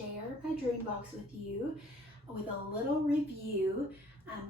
share my DreamBox with you with a little review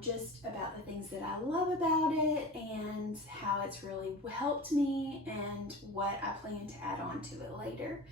just about the things that I love about it and how it's really helped me and what I plan to add on to it later.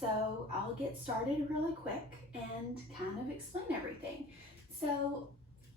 So I'll get started really quick and kind of explain everything. So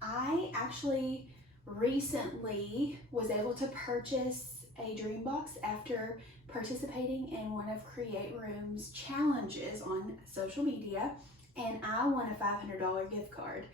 I actually recently was able to purchase a DreamBox after participating in one of Create Room's challenges on social media, and I won a $500 gift card.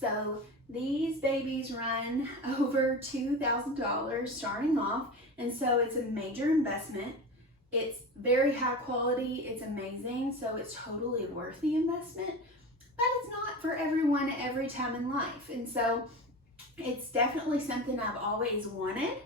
So these babies run over $2,000 starting off, and so it's a major investment. It's very high quality, it's amazing, so it's totally worth the investment, but it's not for everyone at every time in life. And so it's definitely something I've always wanted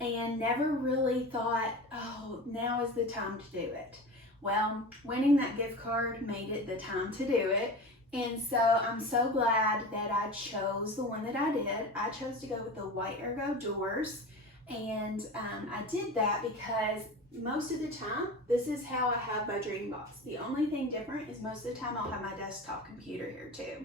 and never really thought, oh, now is the time to do it. Well, winning that gift card made it the time to do it. And so I'm so glad that I chose the one that I did. I chose to go with the white ergo doors. And I did that because most of the time, this is how I have my DreamBox. The only thing different is most of the time I'll have my desktop computer here too.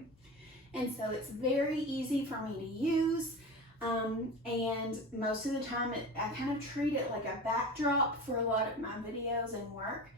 And so it's very easy for me to use. And most of the time I kind of treat it like a backdrop for a lot of my videos and work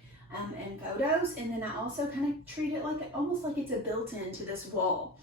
and photos. And then I also kind of treat it like almost like it's a built-in to this wall.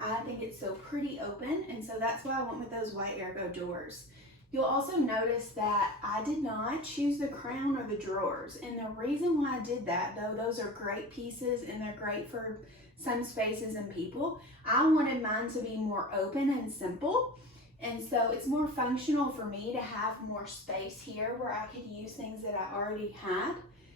I think it's so pretty open, and so that's why I went with those white ergo doors. You'll also notice that I did not choose the crown or the drawers. And the reason why I did that, though those are great pieces and they're great for some spaces and people, I wanted mine to be more open and simple. And so it's more functional for me to have more space here where I could use things that I already had.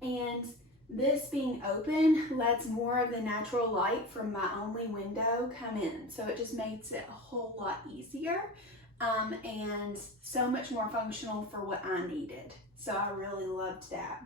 And this being open lets more of the natural light from my only window come in. So it just makes it a whole lot easier and so much more functional for what I needed. So I really loved that.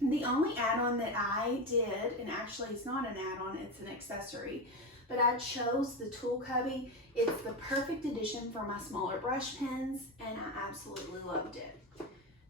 The only add-on that I did, and actually it's not an add-on, it's an accessory, but I chose the tool cubby. It's the perfect addition for my smaller brush pens, and I absolutely loved it.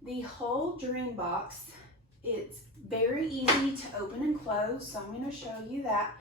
The whole DreamBox, it's very easy to open and close, so I'm going to show you that.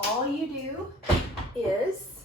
All you do is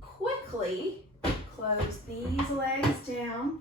quickly close these legs down,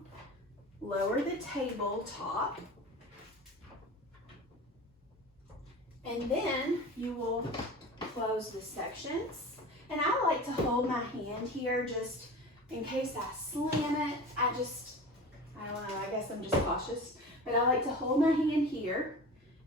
lower the tabletop, and then you will close the sections. And I like to hold my hand here just in case I slam it. I don't know, I guess I'm just cautious. But I like to hold my hand here,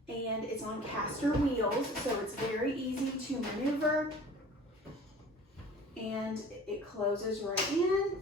and it's on caster wheels, so it's very easy to maneuver. And it closes right in.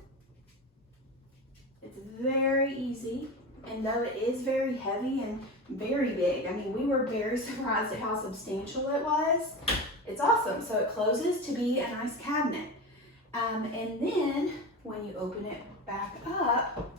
It's very easy, and though it is very heavy and very big, I mean, we were very surprised at how substantial it was. It's awesome. So it closes to be a nice cabinet. And then when you open it back up,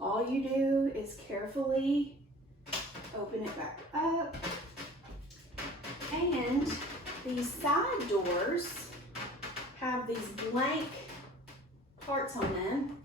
all you do is carefully open it back up. And these side doors have these blank parts on them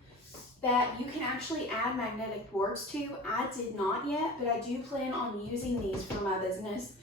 that you can actually add magnetic boards to. I did not yet, but I do plan on using these for my business,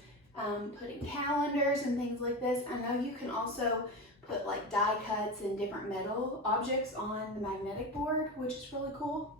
putting calendars and things like this. I know you can also put like die cuts and different metal objects on the magnetic board, which is really cool.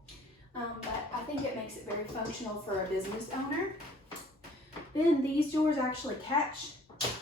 But I think it makes it very functional for a business owner. Then these doors actually catch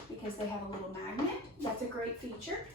because they have a little magnet. That's a great feature.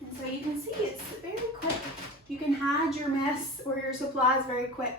And so you can see it's very quick. You can hide your mess or your supplies very quick.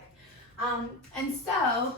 And so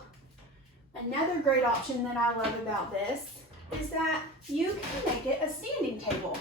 another great option that I love about this is that you can make it a standing table.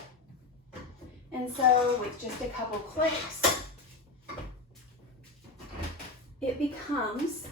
And so with just a couple clicks, it becomes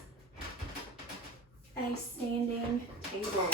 a standing table,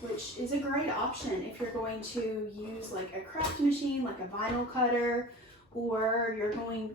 which is a great option if you're going to use like a craft machine, like a vinyl cutter, or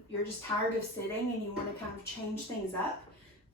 you're just tired of sitting and you want to kind of change things up.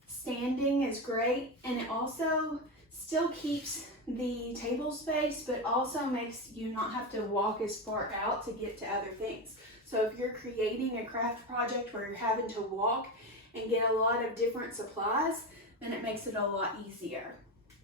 Standing is great, and it also still keeps the table space, but also makes you not have to walk as far out to get to other things. So if you're creating a craft project where you're having to walk and get a lot of different supplies, then it makes it a lot easier.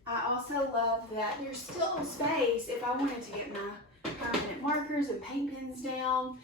I also love that there's still space if I wanted to get my permanent markers and paint pens down.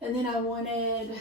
And then I wanted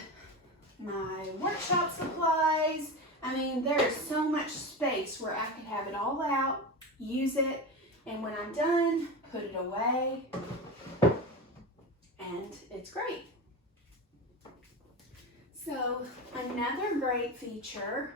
my workshop supplies. I mean, there's so much space where I could have it all out, use it, and when I'm done, put it away, and it's great. So another great feature,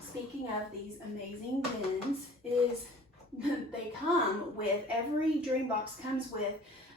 speaking of these amazing bins, is they come with, every DreamBox comes with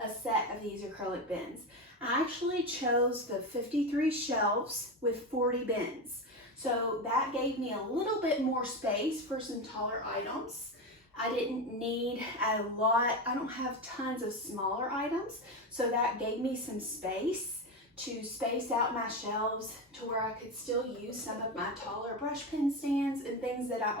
a set of these acrylic bins. I actually chose the 53 shelves with 40 bins. So that gave me a little bit more space for some taller items. I didn't need a lot, I don't have tons of smaller items, so that gave me some space to space out my shelves to where I could still use some of my taller brush pen stands and things that I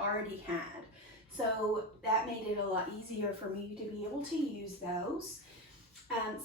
already had. So that made it a lot easier for me to be able to use those.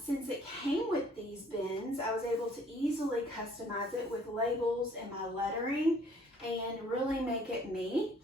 Since it came with these bins, I was able to easily customize it with labels and my lettering and really make it me.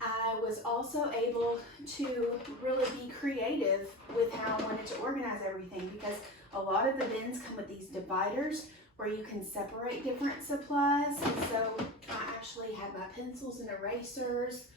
I was also able to really be creative with how I wanted to organize everything, because a lot of the bins come with these dividers where you can separate different supplies. And so I actually had my pencils and erasers,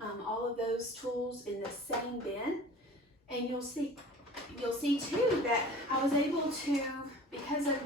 all of those tools in the same bin. And you'll see too that I was able to, because of,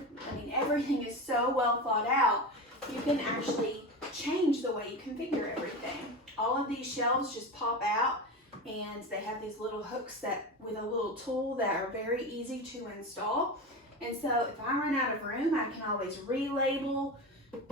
everything is so well thought out, you can actually change the way you configure everything. All of these shelves just pop out, and they have these little hooks that with a little tool that are very easy to install. And so if I run out of room, I can always relabel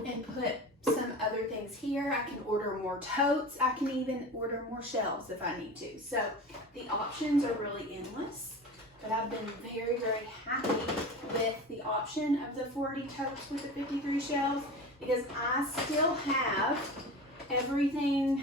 and put some other things here. I can order more totes. I can even order more shelves if I need to. So the options are really endless, but I've been very, very happy with the option of the 40 totes with the 53 shelves, because I still have everything,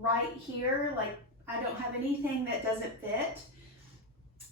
right here. Like, I don't have anything that doesn't fit,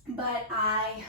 but I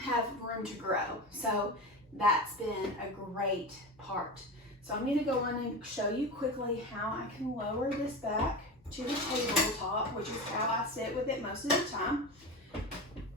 have room to grow. So that's been a great part. So I'm going to go on and show you quickly how I can lower this back to the tabletop, which is how I sit with it most of the time.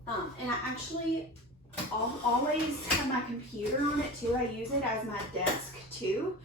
And I actually always have my computer on it too. I use it as my desk too,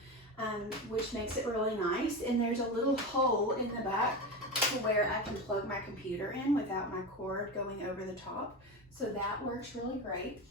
which makes it really nice. And there's a little hole in the back to where I can plug my computer in without my cord going over the top. So that works really great.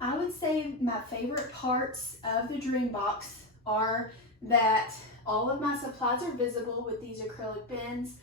I would say my favorite parts of the DreamBox are that all of my supplies are visible with these acrylic bins.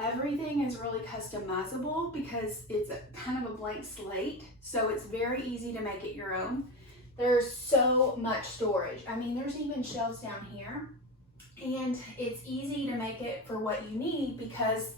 Everything is really customizable because it's kind of a blank slate, so it's very easy to make it your own. There's so much storage. There's even shelves down here, and it's easy to make it for what you need because,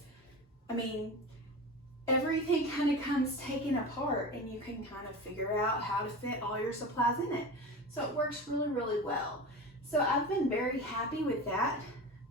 everything kind of comes taken apart, and you can kind of figure out how to fit all your supplies in it. So it works really, really well. So I've been very happy with that.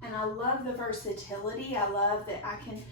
And I love the versatility. I love that I can,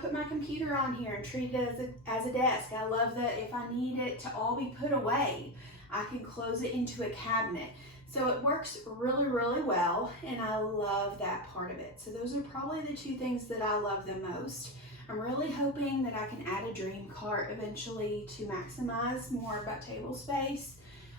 put my computer on here and treat it as a desk. I love that if I need it to all be put away, I can close it into a cabinet. So it works really, really well, and I love that part of it. So those are probably the two things that I love the most. I'm really hoping that I can add a dream cart eventually to maximize more of that table space,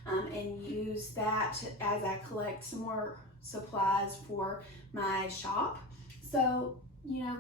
and use that as I collect some more supplies for my shop. So,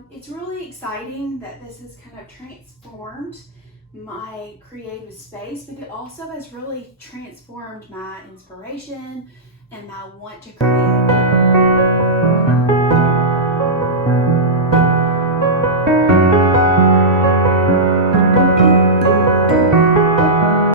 it's really exciting that this has kind of transformed my creative space, but it also has really transformed my inspiration and my want to create.